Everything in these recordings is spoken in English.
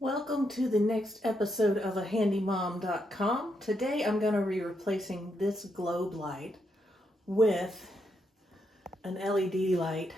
Welcome to the next episode of ahandymom.com. Today I'm going to be replacing this globe light with an LED light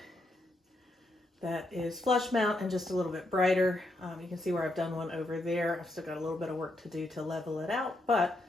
that is flush mount and just a little bit brighter. You can see where I've done one over there. I've still got a little bit of work to do to level it out, but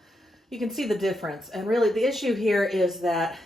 you can see the difference. And really the issue here is that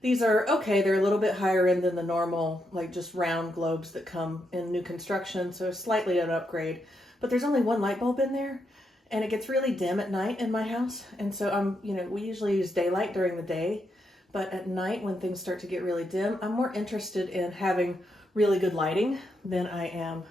these are okay, they're a little bit higher end than the normal, like just round globes that come in new construction, so slightly an upgrade. But there's only one light bulb in there, and it gets really dim at night in my house. And so we usually use daylight during the day, but at night when things start to get really dim, I'm more interested in having really good lighting than I am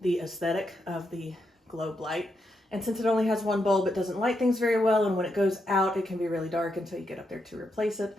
the aesthetic of the globe light. And since it only has one bulb, it doesn't light things very well, and when it goes out, it can be really dark until you get up there to replace it.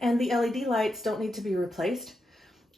And the LED lights don't need to be replaced,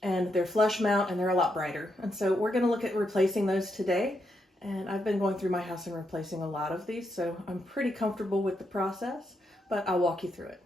and they're flush mount and they're a lot brighter. And so we're going to look at replacing those today. And I've been going through my house and replacing a lot of these, so I'm pretty comfortable with the process, but I'll walk you through it.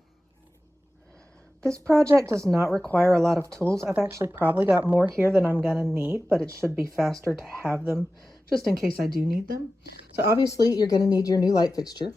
This project does not require a lot of tools. I've actually probably got more here than I'm going to need, but it should be faster to have them just in case I do need them. So obviously you're going to need your new light fixture.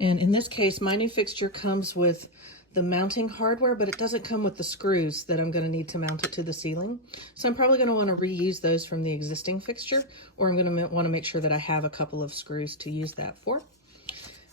And in this case, my new fixture comes with the mounting hardware, but it doesn't come with the screws that I'm going to need to mount it to the ceiling. So I'm probably going to want to reuse those from the existing fixture, or I'm going to want to make sure that I have a couple of screws to use that for.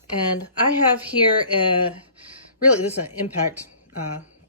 And I have here, really this is an impact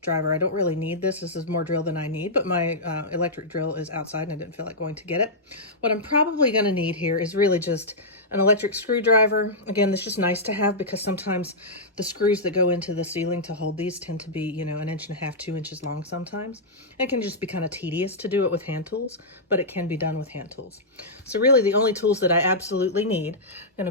driver. I don't really need this. This is more drill than I need, but my electric drill is outside and I didn't feel like going to get it. What I'm probably going to need here is really just an electric screwdriver. Again, this is just nice to have because sometimes the screws that go into the ceiling to hold these tend to be, 1.5 inches, 2 inches long sometimes. It can just be kind of tedious to do it with hand tools, but it can be done with hand tools. So really the only tools that I absolutely need are going to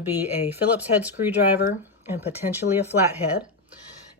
be a Phillips head screwdriver and potentially a flathead.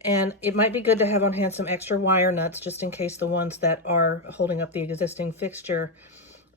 And it might be good to have on hand some extra wire nuts just in case the ones that are holding up the existing fixture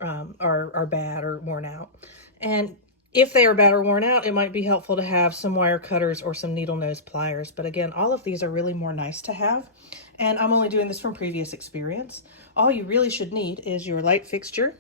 are bad or worn out. And if they are bad or worn out, it might be helpful to have some wire cutters or some needle nose pliers. But again, all of these are really more nice to have. And I'm only doing this from previous experience. All you really should need is your light fixture,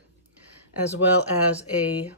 as well as a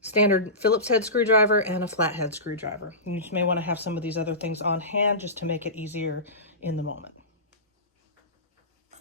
standard Phillips head screwdriver and a flathead screwdriver. You just may want to have some of these other things on hand just to make it easier in the moment.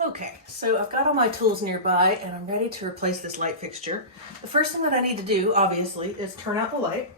Okay, so I've got all my tools nearby and I'm ready to replace this light fixture. The first thing that I need to do, obviously, is turn out the light.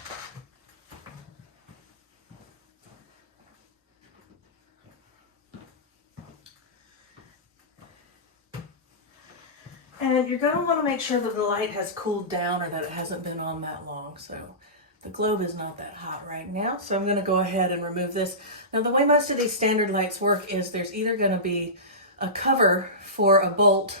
And you're going to want to make sure that the light has cooled down or that it hasn't been on that long. So the globe is not that hot right now. So I'm going to go ahead and remove this. Now the way most of these standard lights work is there's either going to be a cover for a bolt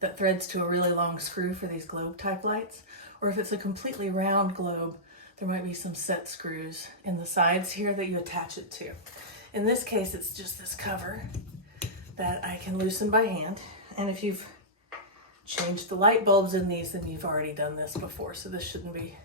that threads to a really long screw for these globe type lights, or if it's a completely round globe, there might be some set screws in the sides here that you attach it to. In this case, it's just this cover that I can loosen by hand. And if you've changed the light bulbs in these, then you've already done this before, so this shouldn't be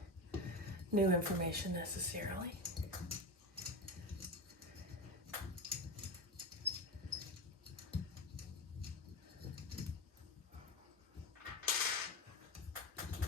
new information necessarily.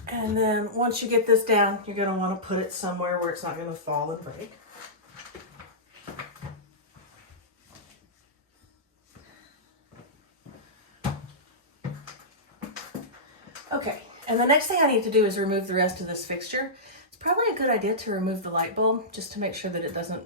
And then once you get this down, you're going to want to put it somewhere where it's not going to fall and break. Okay, and the next thing I need to do is remove the rest of this fixture. It's probably a good idea to remove the light bulb just to make sure that it doesn't,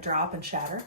drop and shatter.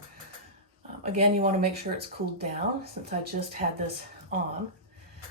Again, you want to make sure it's cooled down. Since I just had this on,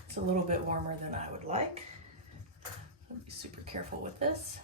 it's a little bit warmer than I would like. I'll be super careful with this.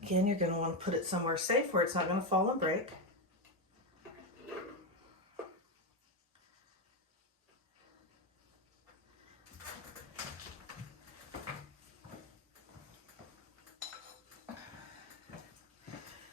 Again, you're going to want to put it somewhere safe where it's not going to fall and break.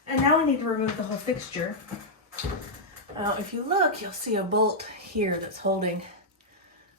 And now I need to remove the whole fixture. If you look, you'll see a bolt here that's holding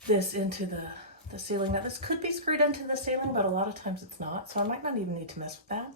this into the ceiling. Now this could be screwed into the ceiling, but a lot of times it's not, so I might not even need to mess with that.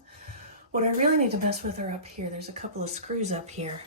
What I really need to mess with are up here. There's a couple of screws up here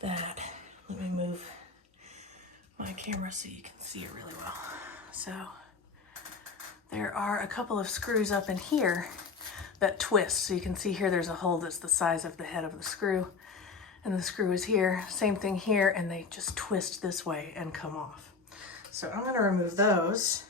that, let me move my camera so you can see it really well. So there are a couple of screws up in here that twist. So you can see here there's a hole that's the size of the head of the screw, and the screw is here. Same thing here, and they just twist this way and come off. So I'm gonna remove those.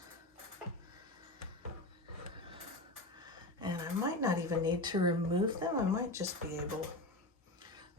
And I might not even need to remove them. I might just be able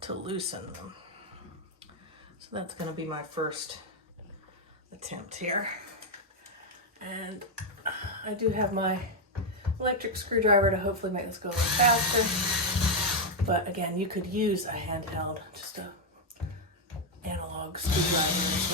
to loosen them. So that's gonna be my first attempt here. And I do have my electric screwdriver to hopefully make this go a little faster. But again, you could use a handheld, just a analog screwdriver as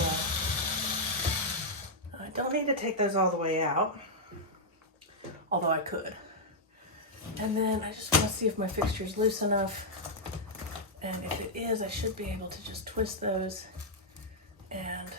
well. I don't need to take those all the way out, although I could. And then I just want to see if my fixture is loose enough. And if it is, I should be able to just twist those. And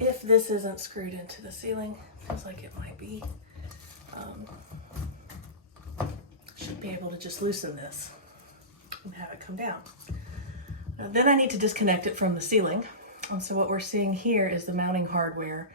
if this isn't screwed into the ceiling, feels like it might be, should be able to just loosen this and have it come down. Then I need to disconnect it from the ceiling. And so what we're seeing here is the mounting hardware.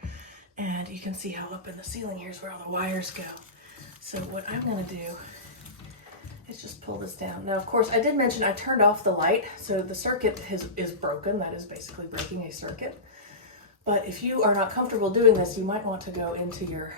And you can see how up in the ceiling, here's where all the wires go. So what I'm gonna do is just pull this down. Now, of course, I did mention I turned off the light, so the circuit is broken. That is basically breaking a circuit. But if you are not comfortable doing this, you might want to go into your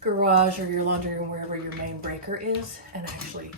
garage or your laundry room, wherever your main breaker is, and actually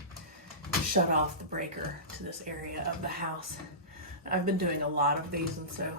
shut off the breaker to this area of the house. I've been doing a lot of these, and so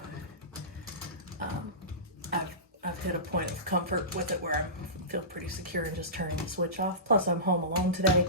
I've hit a point of comfort with it where I feel pretty secure in just turning the switch off. Plus, I'm home alone today,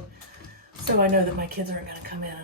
so I know that my kids aren't going to come in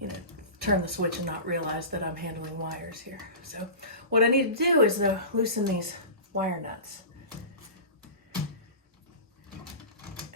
and, turn the switch and not realize that I'm handling wires here. So what I need to do is loosen these wire nuts.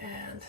And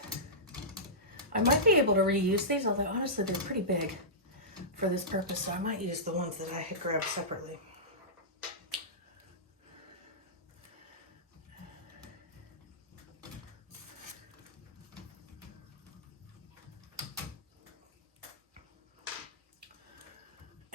I might be able to reuse these, although honestly they're pretty big for this purpose, so I might use the ones that I had grabbed separately.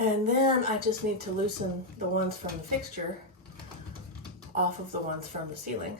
And then I just need to loosen the ones from the fixture off of the ones from the ceiling.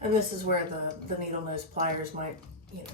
And this is where the needle nose pliers might,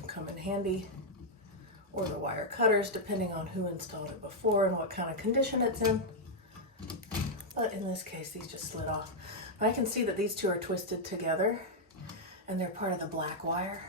come in handy, or the wire cutters, depending on who installed it before and what kind of condition it's in. But in this case, these just slid off. I can see that these two are twisted together, and they're part of the black wire.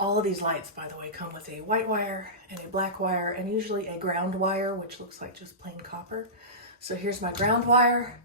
All of these lights, by the way, come with a white wire and a black wire, and usually a ground wire, which looks like just plain copper. So here's my ground wire.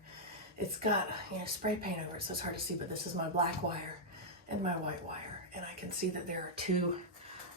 It's got spray paint over it, so it's hard to see, but this is my black wire and my white wire. And I can see that there are two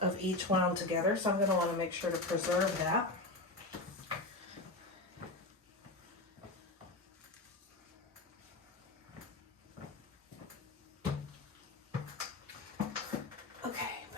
of each wound together, so I'm going to want to make sure to preserve that.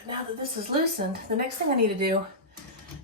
Now that this is loosened, the next thing I need to do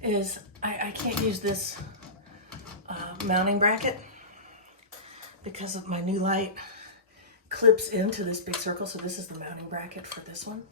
is, I can't use this mounting bracket because of my new light clips into this big circle. So this is the mounting bracket for this one.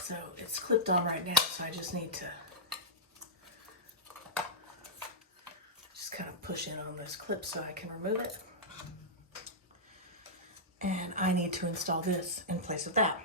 So it's clipped on right now. So I just need to just kind of push in on this clip so I can remove it. And I need to install this in place of that.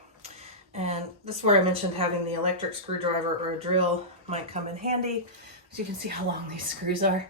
And this is where I mentioned having the electric screwdriver or a drill might come in handy. As you can see how long these screws are.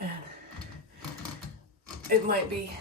And it might be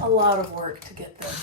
a lot of work to get them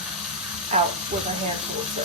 out with a hand tool. So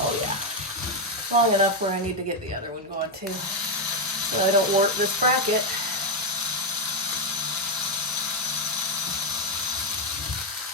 oh yeah, long enough where I need to get the other one going too, so I don't warp this bracket.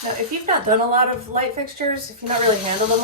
Now, if you've not done a lot of light fixtures, if you've not really handled them a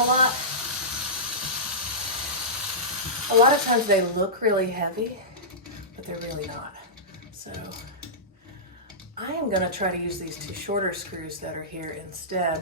lot of times they look really heavy, but they're really not. So I am going to try to use these two shorter screws that are here instead,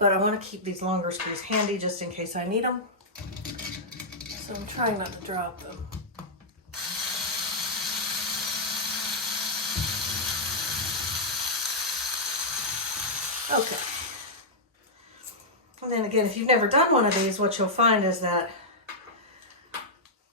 but I want to keep these longer screws handy just in case I need them. So I'm trying not to drop them. Okay. And then again, if you've never done one of these, what you'll find is that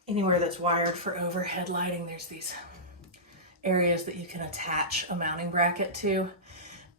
anywhere that's wired for overhead lighting, there's these areas that you can attach a mounting bracket to.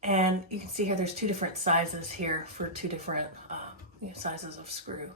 And you can see here there's two different sizes here for two different sizes of screw.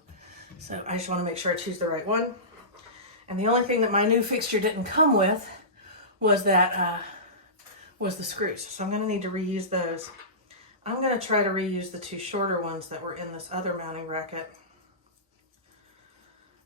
So I just want to make sure I choose the right one. And the only thing that my new fixture didn't come with was that was the screws. So I'm going to need to reuse those. I'm going to try to reuse the two shorter ones that were in this other mounting bracket.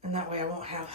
And that way I won't have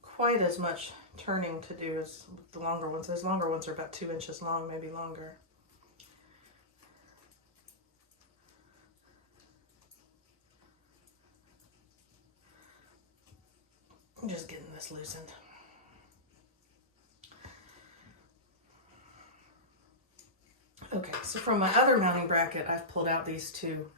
quite as much turning to do as the longer ones. Those longer ones are about 2 inches long, maybe longer. I'm just getting this loosened. Okay, so from my other mounting bracket, I've pulled out these two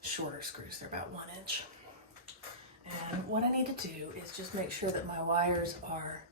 shorter screws. They're about 1 inch. And what I need to do is just make sure that my wires are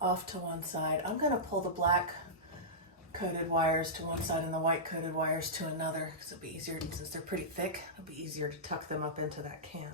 off to one side. I'm going to pull the black coated wires to one side and the white coated wires to another because it'll be easier, since they're pretty thick, it'll be easier to tuck them up into that can.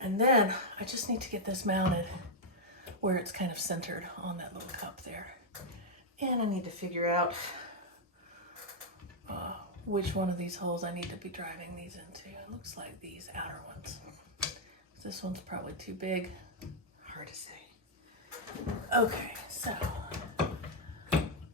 And then I just need to get this mounted where it's kind of centered on that little cup there. And I need to figure out which one of these holes I need to be driving these into. It looks like these outer ones. This one's probably too big. Hard to say. Okay, so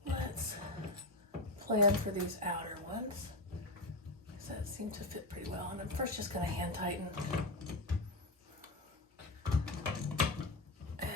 let's plan for these outer ones, because that seemed to fit pretty well. And I'm first just going to hand tighten. And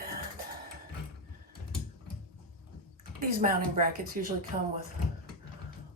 these mounting brackets usually come with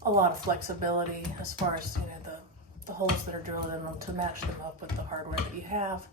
a lot of flexibility as far as, you know, the holes that are drilled in them to match them up with the hardware that you have.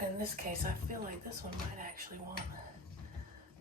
In this case, I feel like this one might actually want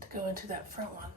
to go into that front one.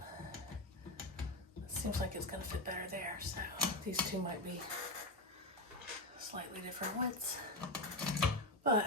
It seems like it's going to fit better there, so these two might be slightly different widths. But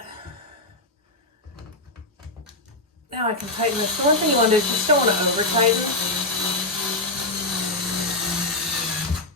now I can tighten this. The one thing you want to do is just don't want to over tighten,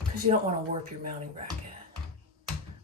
because you don't want to warp your mounting bracket.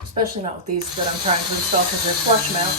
Especially not with these that I'm trying to install because they're flush mount.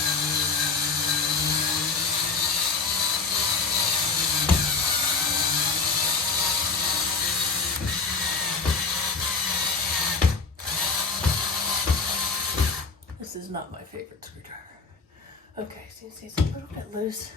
This is not my favorite screwdriver. Okay, so you see it's a little bit loose.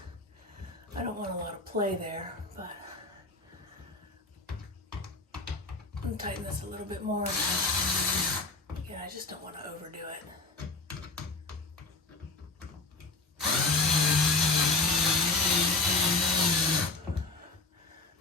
I don't want a lot of play there, but I'm going to tighten this a little bit more. Again, I just don't want to overdo it.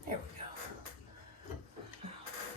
There we go.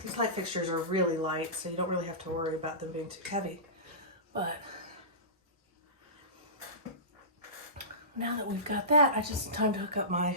These light fixtures are really light, so you don't really have to worry about them being too heavy. But now that we've got that, it's time to hook up my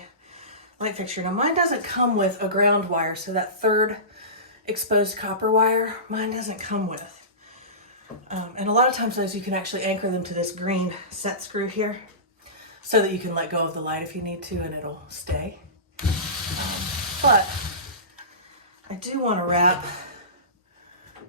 light fixture. Now mine doesn't come with a ground wire, so that third exposed copper wire, mine doesn't come with. And a lot of times those you can actually anchor them to this green set screw here so that you can let go of the light if you need to and it'll stay. But I do want to wrap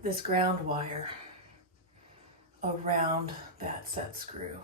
this ground wire around that set screw.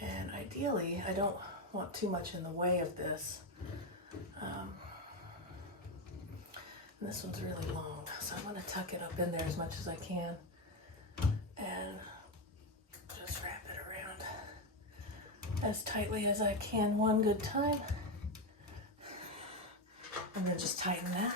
And ideally, I don't want too much in the way of this. And this one's really long, so I'm going to tuck it up in there as much as I can. And just wrap it around as tightly as I can one good time. And then just tighten that.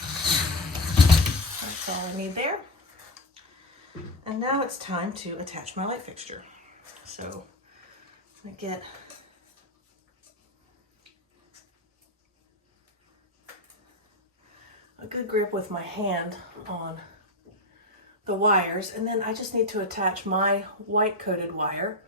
That's all I need there. And now it's time to attach my light fixture. So I'm going to get a good grip with my hand on the wires, and then I just need to attach my white coated wire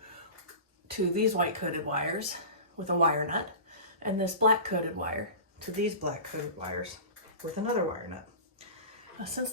to these white coated wires with a wire nut, and this black coated wire to these black coated wires with another wire nut. Now, since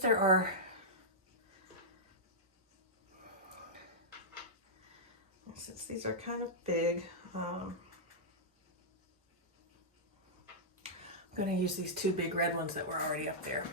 these are kind of big, I'm I'm going to use these two big red ones that were already up there.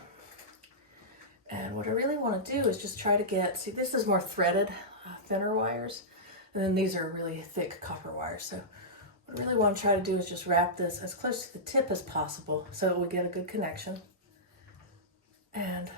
And what I really want to do is just try to get, see, this is more threaded, thinner wires, and then these are really thick copper wires. So what I really want to try to do is just wrap this as close to the tip as possible so that we get a good connection. And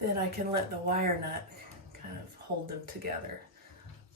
then I can let the wire nut kind of hold them together.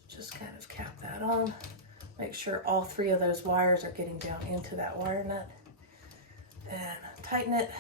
Just kind of cap that on. Make sure all three of those wires are getting down into that wire nut. And tighten it.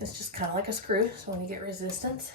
It's just kind of like a screw, so when you get resistance,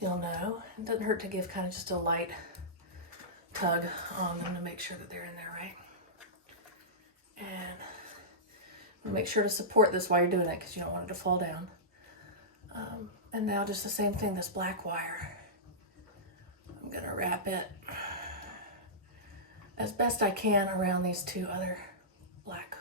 you'll know. It doesn't hurt to give kind of just a light tug on them to make sure that they're in there right. And make sure to support this while you're doing it because you don't want it to fall down. And now just the same thing, this black wire. I'm gonna wrap it as best I can around these two other black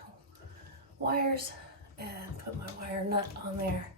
wires and put my wire nut on there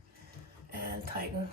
and tighten.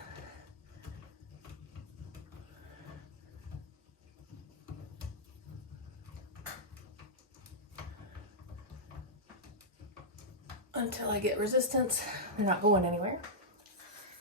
Until I get resistance. They're not going anywhere.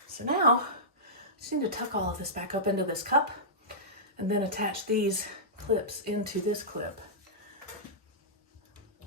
So now, I just need to tuck all of this back up into this cup and then attach these clips into this clip.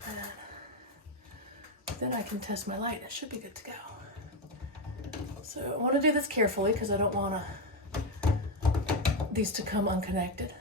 And then I can test my light. It should be good to go. So I want to do this carefully because I don't want these to come unconnected.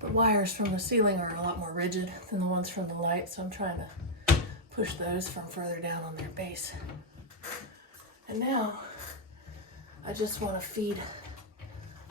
The wires from the ceiling are a lot more rigid than the ones from the light, so I'm trying to push those from further down on their base. And now I just want to feed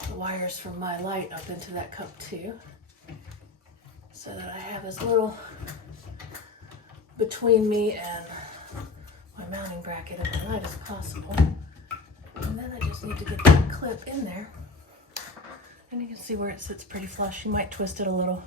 the wires from my light up into that cup too, so that I have as little between me and my mounting bracket and my light as possible. And then I just need to get that clip in there. And you can see where it sits pretty flush. You might twist it a little,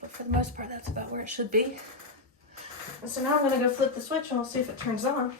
but for the most part, that's about where it should be. And so now I'm going to go flip the switch and we'll see if it turns on.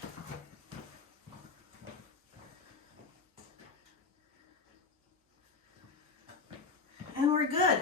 And we're good.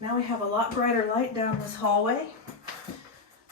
Now we have a lot brighter light down this hallway,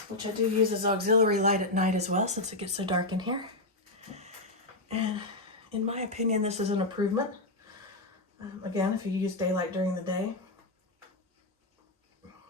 which I do use as auxiliary light at night as well, since it gets so dark in here. And in my opinion, this is an improvement. Again, if you use daylight during the day,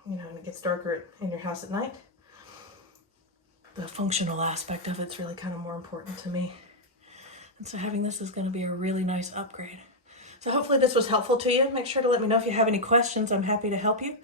and it gets darker in your house at night, the functional aspect of it's really kind of more important to me. And so having this is going to be a really nice upgrade. So hopefully this was helpful to you. Make sure to let me know if you have any questions. I'm happy to help you.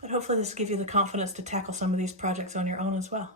But hopefully this will give you the confidence to tackle some of these projects on your own as well.